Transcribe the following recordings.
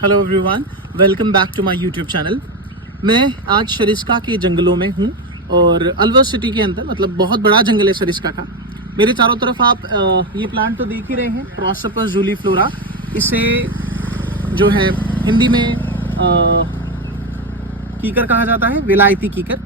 Hello everyone, welcome back to my YouTube channel. मैं आज सरिस्का के जंगलों में हूँ और अलवर सिटी के अंदर, मतलब बहुत बड़ा जंगल है सरिस्का का। मेरे चारों तरफ आप ये प्लांट तो देख ही रहे हैं, प्रोसोपस जूलीफ्लोरा। इसे जो है हिंदी में कीकर कहा जाता है, विलायती कीकर।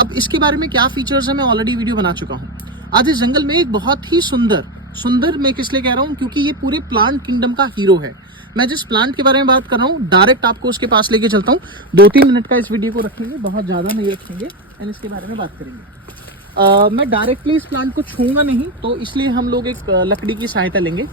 अब इसके बारे में क्या फीचर्स है मैं ऑलरेडी वीडियो बना चुका हूँ। आज इस जंगल में एक बहुत ही सुंदर मैं किस लिए कह रहा हूँ, क्योंकि ये पूरे प्लांट किंगडम का हीरो है। मैं जिस प्लांट के बारे में बात कर रहा हूँ डायरेक्ट आपको उसके पास लेके चलता हूँ। 2-3 मिनट का इस वीडियो को रखेंगे, बहुत ज़्यादा नहीं रखेंगे, एंड इसके बारे में बात करेंगे। मैं डायरेक्टली इस प्लांट को छूंगा नहीं, तो इसलिए हम लोग एक लकड़ी की सहायता लेंगे।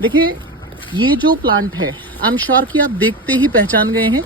देखिए, ये जो प्लांट है, आई एम श्योर कि आप देखते ही पहचान गए हैं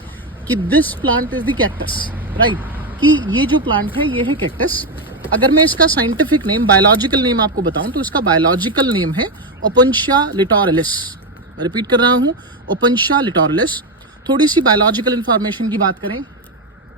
कि this plant is the cactus, right. कि ये जो प्लांट है ये है कैक्टस। अगर मैं इसका साइंटिफिक नेम, बायोलॉजिकल नेम आपको बताऊं तो इसका बायोलॉजिकल नेम है ओपनशिया लिटोरलिस। रिपीट कर रहा हूं, ओपनशिया लिटोरलिस। थोड़ी सी बायोलॉजिकल इंफॉर्मेशन की बात करें,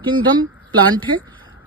किंगडम प्लांट है,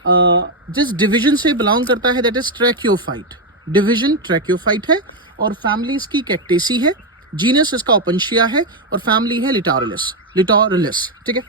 जिस डिवीजन से बिलोंग करता है दैट इज ट्रैक्योफाइट। डिवीजन ट्रैक्योफाइट है और फैमिली इसकी कैक्टेसी है। जीनस इसका ओपनशिया है और फैमिली है लिटोरलिस। ठीक है,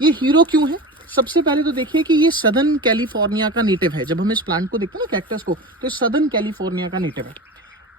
ये हीरो क्यों है? सबसे पहले तो देखिए कि ये सदर्न कैलिफोर्निया का नेटिव है। जब हम इस प्लांट को देखते हैं ना, कैक्टस को, तो सदर्न कैलिफोर्निया का नेटिव है।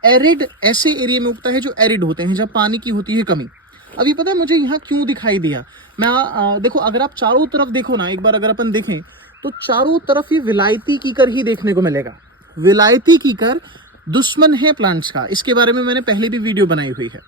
एरिड ऐसे एरिया में उगता है जो एरिड होते हैं, जब पानी की होती है कमी। अभी पता है मुझे यहाँ क्यों दिखाई दिया? मैं देखो, अगर आप चारों तरफ देखो ना, एक बार अगर अपन देखें तो चारों तरफ ये विलायती कीकर ही देखने को मिलेगा। विलायती कीकर दुश्मन है प्लांट्स का। इसके बारे में मैंने पहले भी वीडियो बनाई हुई है।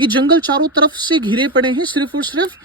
ये जंगल चारों तरफ से घिरे पड़े हैं सिर्फ और सिर्फ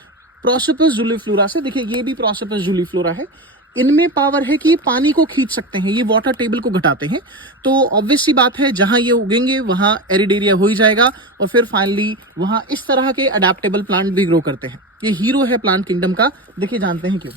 प्रोसोपस जूलीफ्लोरा से। देखिए, ये भी प्रोसोपस जूलीफ्लोरा है। इनमें पावर है कि ये पानी को खींच सकते हैं, ये वाटर टेबल को घटाते हैं। तो ऑब्वियस सी बात है, जहां ये उगेंगे वहां एरिड एरिया हो ही जाएगा और फिर फाइनली वहां इस तरह के अडेप्टेबल प्लांट भी ग्रो करते हैं। ये हीरो है प्लांट किंगडम का। देखिए, जानते हैं क्यों?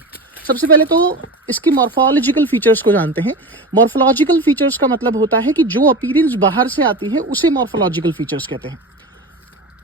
सबसे पहले तो इसकी मॉर्फोलॉजिकल फीचर्स को जानते हैं। मॉर्फोलॉजिकल फीचर्स का मतलब होता है कि जो अपीयरेंस बाहर से आती है उसे मॉर्फोलॉजिकल फीचर्स कहते हैं।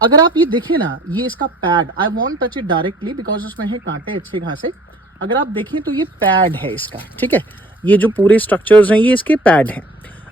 अगर आप ये देखें ना, ये इसका pad, I want touch it directly because उसमें है कांटे अच्छे खासे। अगर आप देखें तो ये पैड है इसका, ठीक है। ये जो पूरे स्ट्रक्चर्स हैं ये इसके पैड हैं।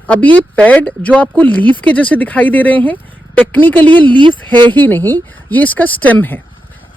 अब ये पैड जो आपको लीफ के जैसे दिखाई दे रहे हैं, टेक्निकली ये लीफ है ही नहीं, ये इसका स्टेम है।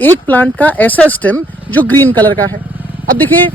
एक प्लांट का ऐसा स्टेम जो ग्रीन कलर का है। अब देखिए,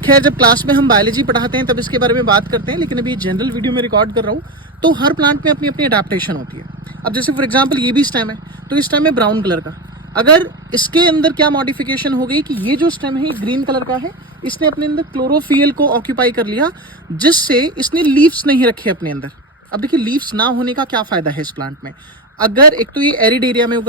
खैर जब क्लास में हम बायोलॉजी पढ़ाते हैं तब इसके बारे में बात करते हैं, लेकिन अभी जनरल वीडियो में रिकॉर्ड कर रहा हूँ। तो हर प्लांट में अपनी अपनी अडेप्टेशन होती है। अब जैसे फॉर एग्जांपल ये भी स्टेम है, तो इस स्टेम है ब्राउन कलर का। अगर इसके अंदर क्या मॉडिफिकेशन हो गई कि ये जो स्टेम है ग्रीन कलर का है, इसने अपने अंदर क्लोरोफिल को ऑक्यूपाई कर लिया, जिससे इसने लीव्स नहीं रखे अपने अंदर। अब देखिए, लीव्स ना होने का क्या फायदा है इस प्लांट में? अगर एक तो ये एरिड एरिया में उग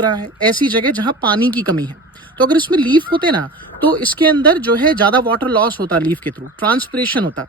रहा है, ऐसी जगह जहां पानी की कमी है, तो अगर इसमें लीफ होते ना तो इसके अंदर जो है ज्यादा वाटर लॉस होता, लीफ के थ्रू ट्रांसपिरेशन होता।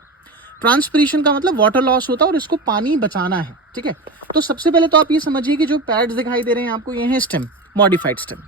ट्रांसपिरेशन का मतलब वाटर लॉस होता और इसको पानी बचाना है, ठीक है। तो सबसे पहले तो आप ये समझिए कि जो पैड्स दिखाई दे रहे हैं आपको, ये है स्टेम, मॉडिफाइड स्टेम।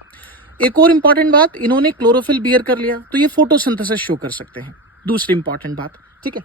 एक और इंपॉर्टेंट बात, इन्होंने क्लोरोफिल बियर कर लिया तो ये फोटोसिंथेसिस शो कर सकते हैं। दूसरी इंपॉर्टेंट बात, ठीक है।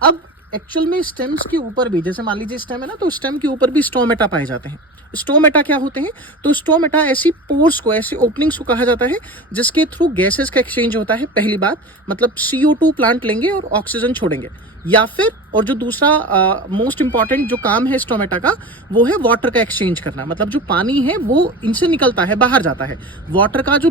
अब एक्चुअल में स्टेम्स के ऊपर भी, जैसे मान लीजिए स्टेम है ना, तो स्टेम के ऊपर भी स्टोमेटा पाए जाते हैं। स्टोमेटा क्या होते हैं? तो स्टोमेटा ऐसी पोर्स को, ऐसी ओपनिंग्स को कहा जाता है जिसके थ्रू गैसेस का एक्सचेंज होता है। पहली बात, मतलब CO2 प्लांट लेंगे और ऑक्सीजन छोड़ेंगे, या फिर, और जो दूसरा मोस्ट इंपॉर्टेंट जो काम है स्टोमेटा का, वो है वाटर का एक्सचेंज करना। मतलब जो पानी है वो इनसे निकलता है, बाहर जाता है। वाटर का जो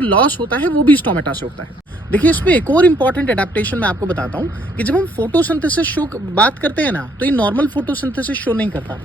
लॉस होता है वो भी स्टोमेटा से होता है। देखिए, इसमें एक और इंपॉर्टेंट एडेप्टेशन मैं आपको बताता हूँ कि जब हम फोटोसिंथेसिस शो बात करते हैं ना, तो ये नॉर्मल फोटोसिंथेसिस शो नहीं करता,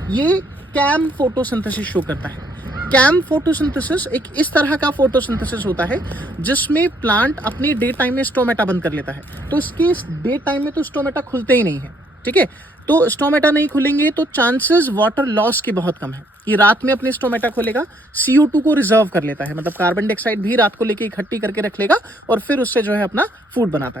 ये कैम फोटोसिंथेसिस शो करता है। कैम फोटोसिंथेसिस एक इस तरह का फोटोसिंथेसिस होता है जिसमें प्लांट अपने डे टाइम में स्टोमेटा बंद कर लेता है। तो इसके डे टाइम में तो स्टोमेटा खुलते ही नहीं है, ठीक है। तो स्टोमेटा नहीं खुलेंगे तो चांसेस वाटर लॉस के बहुत कम है। ये रात में अपने स्टोमेटा खोलेगा, CO2 को रिजर्व कर लेता है, मतलब कार्बन डाइऑक्साइड भी रात को लेके इकट्ठी करके रख लेगा और फिर उससे जो है अपना फूड बनाता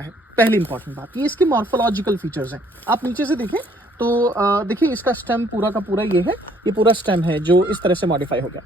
है। पहली इंपॉर्टेंट बात, ये इसके मॉर्फोलॉजिकल फीचर्स हैं। आप नीचे से देखें तो देखिए, इसका स्टेम पूरा का पूरा ये है, ये पूरा स्टेम है जो इस तरह से मॉडिफाई हो गया।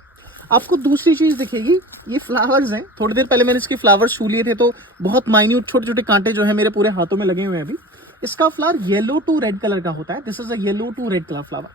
आपको दूसरी चीज दिखेगी, ये फ्लावर्स हैं। थोड़ी देर पहले मैंने इसके फ्लावर्स छू लिए थे, तो बहुत माइन्यूट छोटे छोटे कांटे जो है मेरे पूरे हाथों में लगे हुए हैं अभी। इसका flower yellow to red colour का होता है। This is a yellow to red colour flower.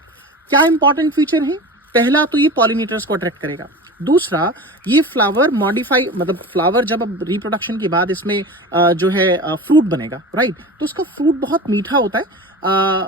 क्या इंपॉर्टेंट फीचर है? पहला तो ये पॉलिनेटर्स को अट्रैक्ट करेगा। दूसरा, ये फ्लावर मॉडिफाई, मतलब फ्लावर जब अब रिप्रोडक्शन के बाद इसमें जो है फ्रूट बनेगा, राइट, तो उसका फ्रूट बहुत मीठा होता है।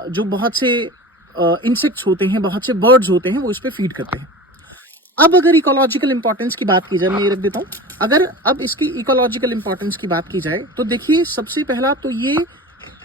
जो बहुत से इंसेक्ट्स होते हैं, बहुत से बर्ड्स होते हैं, वो इस पे फीड करते हैं। अब अगर इकोलॉजिकल इंपॉर्टेंस की बात की जाए, मैं ये रख देता हूँ, अगर अब इसकी इकोलॉजिकल इंपॉर्टेंस की बात की जाए तो देखिए सबसे पहला तो ये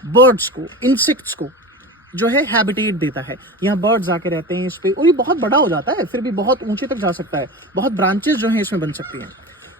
बर्ड्स को, इंसेक्ट्स को जो है हैबिटेट देता है। यहाँ बर्ड्स आके रहते हैं इस पे, और ये बहुत बड़ा हो जाता है, फिर भी बहुत ऊंचे तक जा सकता है, बहुत ब्रांचेस जो हैं इसमें बन सकती हैं,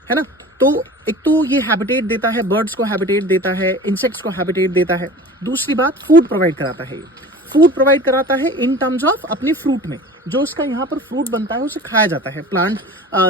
है ना। तो एक तो ये हैबिटेट देता है, बर्ड्स को हैबिटेट देता है, इंसेक्ट्स को हैबिटेट देता है। दूसरी बात, फूड प्रोवाइड कराता है। फूड प्रोवाइड कराता है इन टर्म्स ऑफ अपने फ्रूट में, जो उसका यहाँ पर फ्रूट बनता है उसे खाया जाता है। प्लांट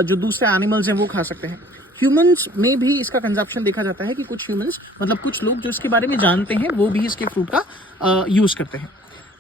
जो दूसरे एनिमल्स हैं वो खा सकते हैं। ह्यूमंस में भी इसका कंजप्शन देखा जाता है कि कुछ ह्यूमंस, मतलब कुछ लोग जो इसके बारे में जानते हैं वो भी इसके फ्रूट का यूज़ करते हैं।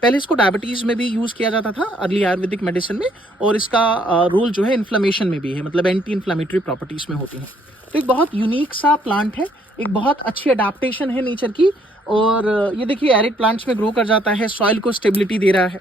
पहले इसको डायबिटीज़ में भी यूज़ किया जाता था अर्ली आयुर्वेदिक मेडिसिन में, और इसका रोल जो है इन्फ्लेमेशन में भी है, मतलब एंटी इन्फ्लेमेटरी प्रॉपर्टीज़ में होती हैं। तो एक बहुत यूनिक सा प्लांट है, एक बहुत अच्छी अडेप्टेशन है नेचर की, और ये देखिए एरिड प्लांट्स में ग्रो कर जाता है, सॉइल को स्टेबिलिटी दे रहा है।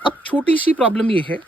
अब छोटी सी प्रॉब्लम ये है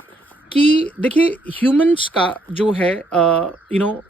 कि देखिए ह्यूमंस का जो है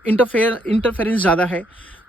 इंटरफेरेंस ज़्यादा है।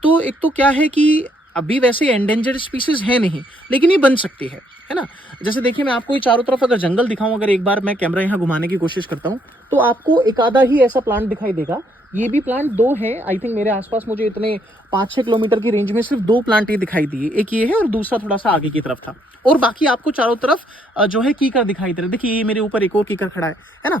तो एक तो क्या है कि अभी वैसे एंडेंजर्ड स्पीसीज है नहीं, लेकिन ये बन सकती है ना। जैसे देखिए मैं आपको ये चारों तरफ अगर जंगल दिखाऊं, अगर एक बार मैं कैमरा यहाँ घुमाने की कोशिश करता हूँ तो आपको एक आधा ही ऐसा प्लांट दिखाई देगा। ये भी प्लांट दो हैं, आई थिंक मेरे आसपास मुझे इतने 5-6 किलोमीटर की रेंज में सिर्फ 2 प्लांट ये दिखाई दिए। एक ये है और दूसरा थोड़ा सा आगे की तरफ था, और बाकी आपको चारों तरफ जो है कीकर दिखाई दे रहे। देखिए ये मेरे ऊपर एक और कीकर खड़ा है ना,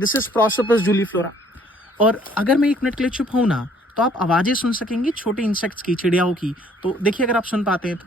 दिस इज प्रोसोपस जूलीफ्लोरा। और अगर मैं 1 मिनट के लिए चुप हूं ना तो आप आवाजें सुन सकेंगे छोटे इंसेक्ट्स की, चिड़ियाओं की। तो देखिए अगर आप सुन पाते हैं तो,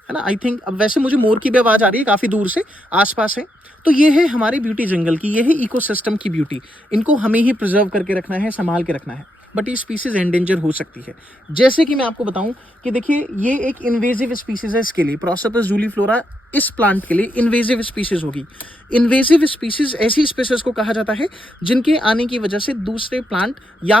है ना। आई थिंक अब वैसे मुझे मोर की भी आवाज आ रही है काफी दूर से, आसपास है। तो ये है हमारी ब्यूटी जंगल की, ये है इकोसिस्टम की ब्यूटी। इनको हमें ही प्रिजर्व करके रखना है, संभाल के रखना है, बट ये स्पीसीज एंडेंजर हो सकती है। जैसे कि मैं आपको बताऊं कि देखिए ये एक इन्वेजिव स्पीसीज है, इसके लिए प्रोसोपस जूलीफ्लोरा इस प्लांट के लिए इन्वेजिव स्पीसीज होगी। इन्वेजिव स्पीसीज ऐसी स्पीसीज को कहा जाता है जिनके आने की वजह से दूसरे प्लांट या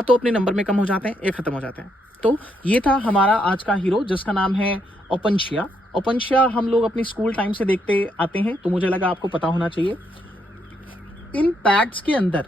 तो अपने नंबर में कम हो जाते हैं या खत्म हो जाते हैं। तो ये था हमारा आज का हीरो, जिसका नाम है ओपनशिया। ओपनशिया हम लोग अपनी स्कूल टाइम से देखते आते हैं, तो मुझे लगा आपको पता होना चाहिए। इन पैड्स के अंदर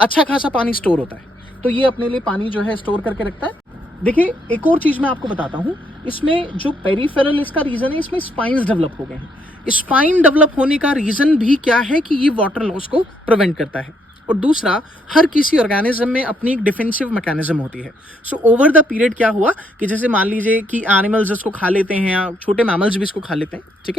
अच्छा खासा पानी स्टोर होता है, तो ये अपने लिए पानी जो है स्टोर करके रखता है। देखिए एक और चीज मैं आपको बताता हूं, इसमें जो पेरिफेरल इसका रीजन है, इसमें स्पाइन्स डेवलप हो गए हैं। स्पाइन डेवलप होने का रीजन भी क्या है कि ये वाटर लॉस को प्रिवेंट करता है। और दूसरा, हर किसी ऑर्गेनिज्म में अपनी एक डिफेंसिव मैकेनिज्म होती है। सो ओवर द पीरियड क्या हुआ कि जैसे मान लीजिए कि एनिमल्स इसको खा लेते हैं या छोटे मैमल्स भी इसको खा लेते हैं, ठीक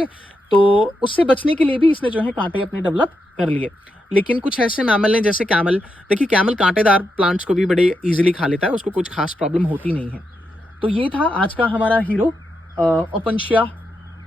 है, तो उससे बचने के लिए भी इसने जो है कांटे अपने डेवलप कर लिए। लेकिन कुछ ऐसे मैमल हैं जैसे कैमल, देखिए कैमल कांटेदार प्लांट्स को भी बड़े इजीली खा लेता है, उसको कुछ खास प्रॉब्लम होती नहीं है। तो ये था आज का हमारा हीरो, ओपनशिया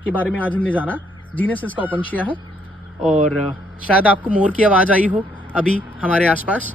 के बारे में आज हमने जाना। जीनस इसका ओपनशिया है, और शायद आपको मोर की आवाज़ आई हो अभी हमारे आसपास।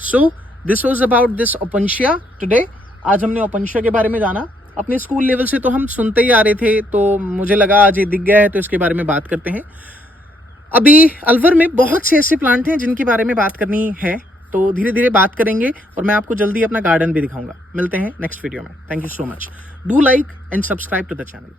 So this was about this Opuntia today. आज हमने ओपनशिया के बारे में जाना। अपने स्कूल लेवल से तो हम सुनते ही आ रहे थे, तो मुझे लगा आज ये दिख गया है तो इसके बारे में बात करते हैं। अभी अलवर में बहुत से ऐसे प्लांट हैं जिनके बारे में बात करनी है, तो धीरे धीरे बात करेंगे, और मैं आपको जल्दी अपना गार्डन भी दिखाऊंगा। मिलते हैं नेक्स्ट वीडियो में। Thank you so much. Do like and subscribe to the channel.